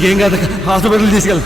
నీకేం కాదు, హాస్పిటల్ తీసుకెళ్ళ.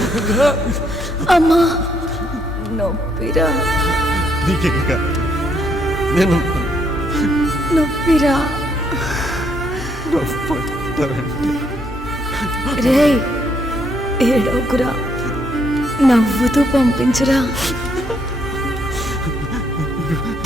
అమ్మా నొప్పిరా. నీకేం కాదు, నేను నొప్పిరా. రే ఏడోకురా, నవ్వుతూ పంపించురా.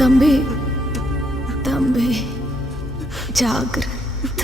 తంబి తంబి జాగ్రత్త.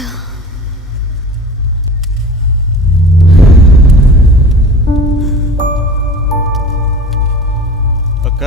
అక్క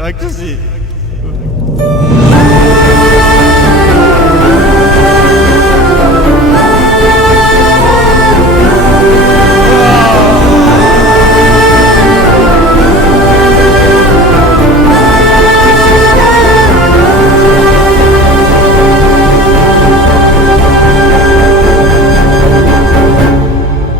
రాక్షసి,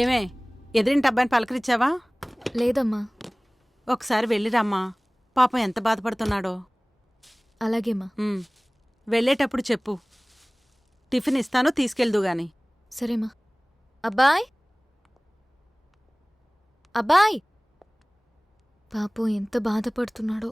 ఏమే ఎదురింటి అబ్బాయిని పలకరించావా? లేదమ్మా. ఒకసారి వెళ్ళిరమ్మా, పాపం ఎంత బాధపడుతున్నాడో. అలాగేమ్మా. వెళ్ళేటప్పుడు చెప్పు, టిఫిన్ ఇస్తాను, తీసుకెళ్దు గాని. సరేమ్మా. అబ్బాయ్ అబ్బాయ్, పాపం ఎంత బాధపడుతున్నాడో.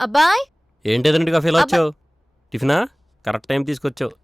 అబ్బాయ్. ఏంటి ఎదురింటిగా ఫీల్ వచ్చావు? టిఫినా? కరెక్ట్ టైం తీసుకొచ్చావు.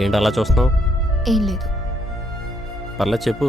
ఏంటి అలా చూస్తున్నావు? ఏం లేదు. పర్లేదు చెప్పు.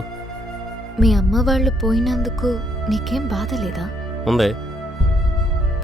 మీ అమ్మ వాళ్ళు పోయినందుకు నీకేం బాధ లేదా? ఉంది.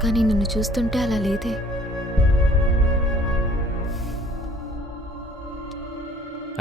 కానీ నిన్ను చూస్తుంటే అలా లేదే.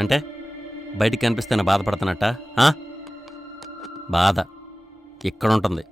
అంటే బయటికి కనిపిస్తేనే బాధపడుతున్నట్ట? బాధ ఇక్కడ ఉంటుంది,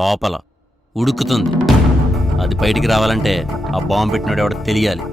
లోపల ఉడుకుతుంది. అది బయటికి రావాలంటే ఆ బాంబు పెట్టినాడు ఎవడో తెలియాలి.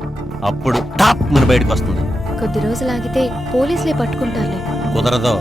అప్పుడు టాప్ మన బయటకు వస్తుంది. కొద్ది రోజులు ఆగితే పోలీసులే పట్టుకుంటారులే. కుదరదో.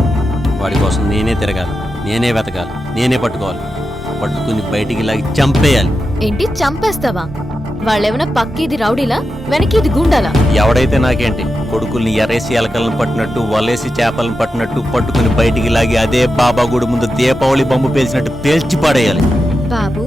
వాడి కోసం నేనే తిరగాలి, నేనే వెతకాలి, నేనే పట్టుకోవాలి. పట్టుకుని బయటికి లాగి చంపేయాలి. ఏంటి చంపేస్తావా? వాళ్ళేమైనా పక్కీది రౌడీలా, వెనకీది గుండాలా? ఎవడైతే నాకేంటి, కొడుకుల్ని ఎరేసి ఎలకలను పట్టినట్టు, వలేసి చేపలను పట్టినట్టు పట్టుకుని బయటికి లాగి అదే బాబా గుడి ముందు దీపావళి బొమ్మ పేల్చినట్టు పేల్చి పాడేయాలి. బాబు,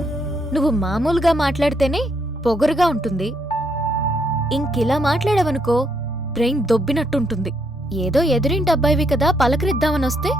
నువ్వు మామూలుగా మాట్లాడితేనే పొగరుగా ఉంటుంది. ఇంకిలా మాట్లాడవనుకో బ్రెయిన్ దొబ్బినట్టుంటుంది. ఏదో ఎదురింటి అబ్బాయివి కదా పలకరిద్దామనొస్తే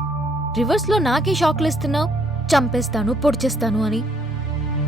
రివర్స్లో నాకే షాక్లిస్తున్నావు. చంపేస్తాను, పొడిచేస్తాను అని.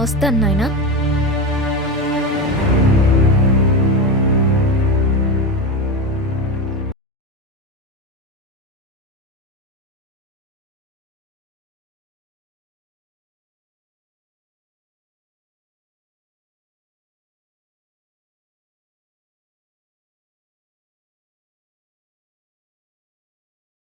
వస్తాను నాయనా.